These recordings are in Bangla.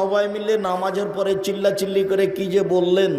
সবাই মিলে নামাজের পরে চিল্লাচিল্লি করে কি যে বললেন,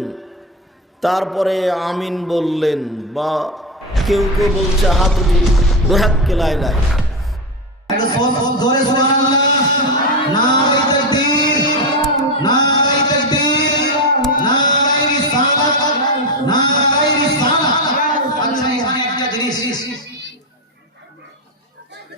তারপরে আমিন বললেন, বা কেউ কেউ বলছে হাত উঠি দোহাক্কে লাই লাই।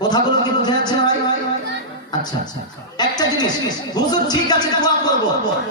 কথাগুলো কি বুঝে যাচ্ছে ভাই? আচ্ছা আচ্ছা, একটা জিনিস, হুজুর ঠিক আছে দোয়া করব,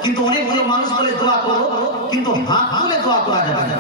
কিন্তু অনেকগুলো মানুষ বলে দোয়া করব, কিন্তু হাত তুলে দোয়া করা যাবে না।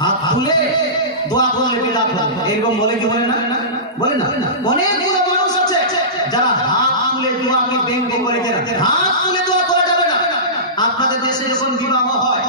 হাত তুলে দোয়া করলে বিদআত হবে, এরকম বলে কি বলে না? বলে না? অনেকগুলো মানুষ আছে যারা হাত তুলে দোয়াকে ব্যঙ্গ করে দেন। হাত তুলে দোয়া করা যাবে না। আপনাদের দেশে যখন বিবাহ হয়,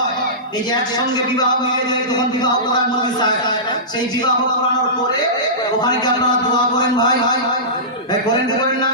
এই যে একসঙ্গে বিবাহ মিলে যায়, তখন বিবাহ করার মৌলবি সাহেব, সেই বিবাহ করানোর পরে ওখানে কি আপনারা দোয়া করেন ভাই? করেন কি করেন না?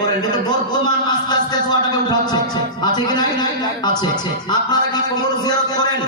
করেন। কিন্তু বর্তমান আস্তে আস্তে দোয়াটাকে উঠাচ্ছে, আছে কি নাই? আছে। আপনারা কি কবর জিয়ারত করেন?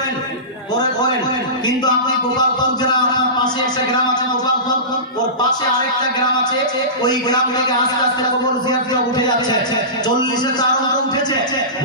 করেন। কিন্তু আপনি গোপালপুর জেলা, আপনার পাশে একটা গ্রাম আছে গোপালপুর, ওর পাশে আরেকটা গ্রাম আছে, ওই গ্রাম থেকে আস্তে আস্তে কবর জিয়ারত উঠে যাচ্ছে। 40-এর 4 অঙ্ক উঠেছে।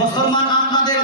মুসলমান আপনাদের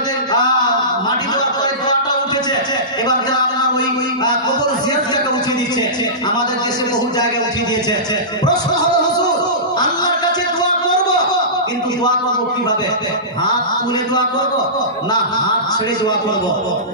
মাটি দোয়া করে দোয়াটা উঠেছে। এবার যারা আপনার ওই কবর জিয়ারতকে উঠিয়ে দিচ্ছে, আমাদের দেশে বহু জায়গায় উঠিয়ে দিয়েছে। প্রশ্ন হলো হুজুর, আল্লাহর কাছে দোয়া করব, কিন্তু দোয়া করব কিভাবে? হাত তুলে দোয়া করব না হাত ছেড়ে দোয়া করব?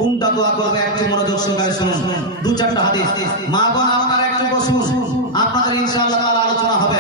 কোনটা দোয়া করব? একটু মনোযোগ সহকারে শুনুন। 2-4টা হাদিস। মা বোন আপনারা একটু বসুন, আপনাদের ইনশাআল্লাহ তাআলা আলোচনা হবে।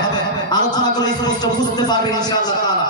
আলোচনা করে স্পষ্ট বুঝতে পারবেন ইনশাআল্লাহ তাআলা।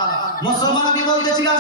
মুসলমান আমি বলতেছিলাম,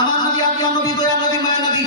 আমার নবী, আপনার নবী, দয়ার নবী, মায়ের নবী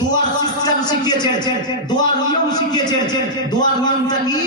দোয়ার সিস্টেম শিখিয়েছেন, দোয়ার নিয়ম শিখিয়েছেন। দোয়ার নিয়মটা কি?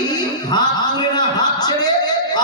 হাত তুলে না হাত ছেড়ে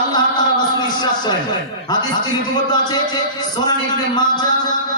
আল্লাহ তাআলা রাসূল ইরশাদ করেন। হাদিসটি লিপিবদ্ধ আছে সুনান ইবনে মাজাহ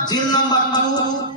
জিল নাম্বার 2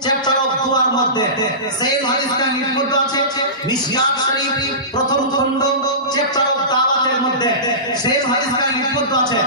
চ্যাপ্টার অফ দোয়ার মধ্যে। সেই হাদিসটা লিপিবদ্ধ আছে মিশকাত শরীফ প্রথম খণ্ড চ্যাপ্টার অফ দাওয়াতের মধ্যে। সেই হাদিসটা লিপিবদ্ধ আছে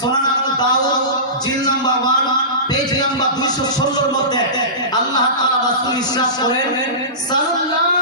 সুনান আবু দাউদ জিল নাম্বার 1 পেজ নাম্বার 216 এর মধ্যে। আল্লাহ তাআলা রাসূল ইরশাদ করেন, সাল্লাল্লাহু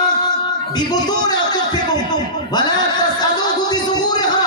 বিবুতুন আতিফিকুম ওয়া লা তাসআলুহু বিযুহুরিহা।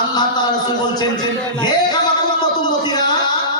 আল্লাহ তাআলা রাসূল বলছেন, হে আমার উম্মত উম্মতিরা,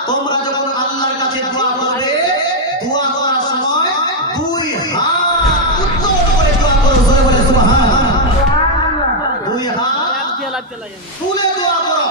তোমরা যখন আল্লাহর কাছে দোয়া করবে, দোয়া করার সময় দুই হাত উত্তোলন করে দোয়া করো। জোরে বলে সুবহানাল্লাহ। দুই হাত তুলে দোয়া করো।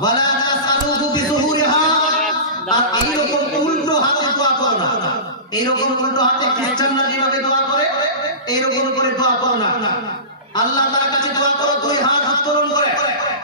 ওয়া লা তাসআলুহু বিযুহুরিহা। আর এইরকম উল্টো হাতে দোয়া করো না। এইরকম উল্টো হাতে খ্রিস্টানরা যেভাবে দোয়া করে, এইরকম করে দোয়া করো না। আল্লাহ তাআলার কাছে দোয়া করো দুই হাত উত্তোলন করে,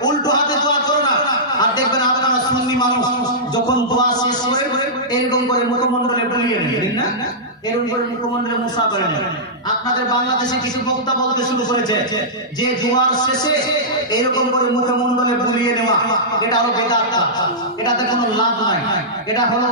উল্টো হাতে দোয়া করো না। আর দেখবেন আপনারা সুন্নি মানুষ যখন দোয়া শেষ করে এরকম করে মুখমণ্ডলে বুলিয়ে নেন না, এরকম করে মুখমণ্ডলে মুসা করে নেন। আপনাদের বাংলাদেশে কিছু বক্তা বলতে শুরু করেছে যে দোয়ার শেষে এরকম করে মুখমণ্ডলে বুলিয়ে নেওয়া এটা হলো বেদাত কাজ, এটাতে কোনো লাভ নাই, এটা হলো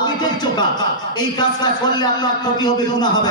পরিত্যাজ্য কাজ। এই কাজটা করলে আপনার ক্ষতি হবে, গুনাহ হবে।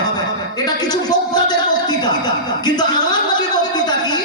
এটা কিছু বক্তাদের বক্তৃতা, কিন্তু আমার নবীর বক্তৃতা কি?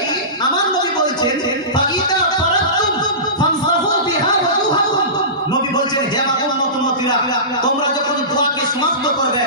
আমার নবী বলছেন, ফাইদা ফারাতুম ফামসাহু বিহা ওয়াজুহাকুম। নবী বলছেন, হে আমার উম্মত উম্মতিরা, তোমরা যখন দোয়াকে সমাপ্ত করবে,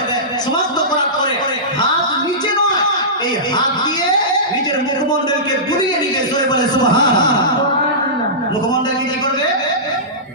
সমাপ্ত করার পরে হাত নিচে নয়, এই হাত দিয়ে নিজের মুখমণ্ডলকে বুলিয়ে নিবে। জোরে বলে সুবহানাল্লাহ। মুখমণ্ডলকে কি করবে?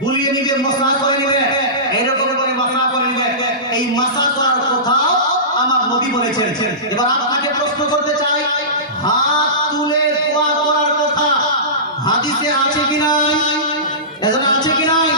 বুলিয়ে নিবে, মাসাজ করে নিবে, এরকম করে মাসাজ করে নিবে। এই মাসাজ করার কথাও আমার নবী বলেছেন। এবার আপনাকে প্রশ্ন করতে চাই, হাত তুলে দোয়া করার কথা হাদিসে আছে কি নাই? এজন্য আছে কি নাই?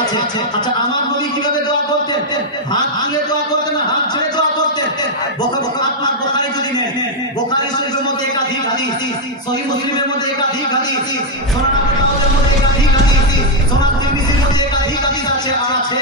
আছে। আচ্ছা, আমার নবী কিভাবে দোয়া করতেন? হাত তুলে দোয়া করতেন না হাত ছেড়ে দোয়া করতেন? আপনার বুখারী যদি নেন, বুখারী শরীফের মধ্যে একাধিক হাদিস, সহিহ মুসলিমের মধ্যে একাধিক হাদিস, সুনান আবু দাউদের মধ্যে একাধিক হাদিস, সুনান তিরমিজির মধ্যে একাধিক হাদিস আছে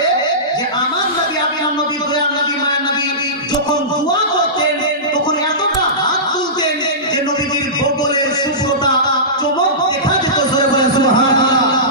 যে আমার নবী, আপনার নবী, দয়ার নবী, মায়ের নবী যখন দোয়া করতেন তখন এতটা হাত তুলতেন যে নবীজির বগলের শুভ্রতা চমক দেখা যেত। জোরে বলেন সুবহানাল্লাহ।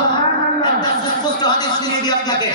একটা স্পষ্ট হাদিস শুনিয়ে দিই আপনাকে।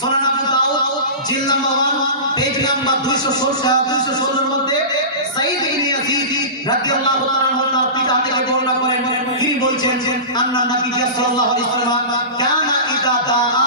সুনান আবু দাউদ জিল নাম্বার 1 পেজ নাম্বার 216 এর মধ্যে সাঈদ ইবনে ইয়াজিদ রাদিয়াল্লাহু তাআলা আনহু তার পিতা থেকে বর্ণনা করেন, তিনি বলছেন, আন্না নবী সাল্লাল্লাহু আলাইহি ওয়াসাল্লাম কানা ইদা দাআ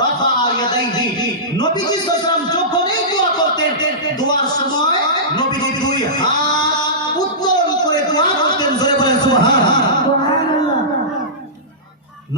রাফা ইয়াদাইহি। নবীজি সাল্লাল্লাহু আলাইহি ওয়াসাল্লাম যখনই দোয়া করতেন, দোয়ার সময় নবীজি দুই হাত উত্তোলন করে দোয়া করতেন। জোরে বলেন সুবহানাল্লাহ।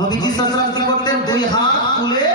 নবীজি সাল্লাল্লাহু আলাইহি ওয়াসাল্লাম কি করতেন? দুই হাত তুলে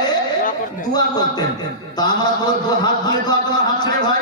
দোয়া করতেন। তো আমরা তো হাত তুলে দোয়া করার হাত ছেড়ে ভাই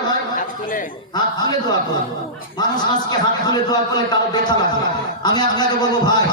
হাত তুলে দোয়া করবো। মানুষ আজকে হাত তুলে দোয়া করলে কারো ব্যথা লাগে। আমি আপনাকে বলবো ভাই,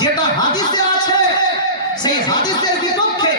যেটা হাদিসে আছে সেই হাদিসের বিপক্ষে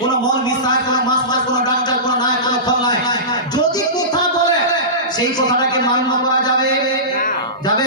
কোন মৌলভী সাহেব, কোন মাস্টার, কোন ডাক্তার, কোন নায়ক, কোন ফলনায় যদি কথা বলে সেই কথাটাকে মান্য করা যাবে? যাবে?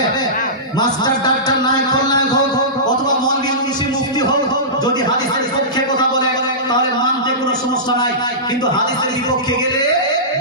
মাস্টার, ডাক্তার, নায়ক, ফলনায়ক হোক অথবা মৌলভী, মুফতি, মুফতি হোক, যদি হাদিসের পক্ষে কথা বলে তাহলে মানতে কোনো সমস্যা নাই, কিন্তু হাদিসের বিপক্ষে গেলে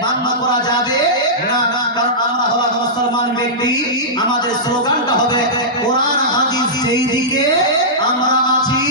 মান্য করা যাবে না। কারণ আমরা হলাম মুসলমান ব্যক্তি, আমাদের স্লোগানটা হবে কোরআন হাদিস সেই দিকে, আমরা আছি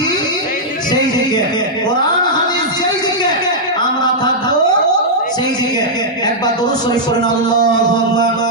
সেই দিকে। কোরআন হাদিস সেই দিকে, আমরা থাকবো সেই দিকে। একবার দরুদ শরীফ পড়ুন, আল্লাহু আকবার।